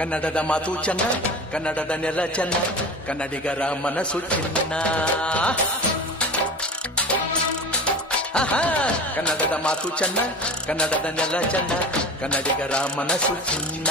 ಕನ್ನಡದ ಮಾತು ಚೆನ್ನ, ಕನ್ನಡದ ನೆಲ ಚೆನ್ನ, ಕನ್ನಡಿಗರ ಮನಸ್ಸು ಚಿನ್ನ. ಆಹಾ, ಕನ್ನಡದ ಮಾತು ಚೆನ್ನ, ಕನ್ನಡದ ನೆಲ ಚೆನ್ನ, ಕನ್ನಡಿಗರ ಮನಸ್ಸು ಚಿನ್ನ.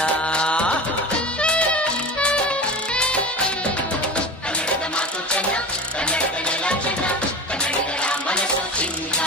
ಕನ್ನಡದ ಮಾತು ಚೆನ್ನ, ಕನ್ನಡದ ನೆಲ ಚೆನ್ನ, ಕನ್ನಡಿಗರ ಮನಸ್ಸು ಚಿನ್ನ.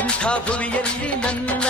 ಇಂಥ ಭುವಿಯಲ್ಲಿ ನನ್ನ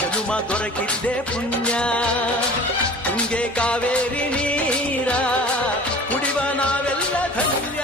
ಜನುಮ ದೊರಕಿದ್ದೆ ಪುಣ್ಯ. ತುಂಗೆ ಕಾವೇರಿ ನೀರ ಕುಡಿವ ನಾವೆಲ್ಲ ಧನ್ಯ.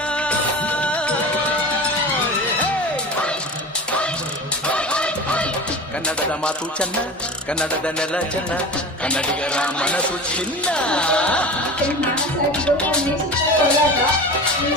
ಕನ್ನಡದ ಮಾತು ಚೆನ್ನ, ಕನ್ನಡದ ನೆಲ ಚೆನ್ನ, ಕನ್ನಡಿಗರ ಮನಸ್ಸು ಚಿನ್ನ.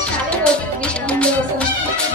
ಶಾಲೆ ಹೋಗಿದ್ವಿ, ಒಂದು ಸಂಸ್ಕೃತಿ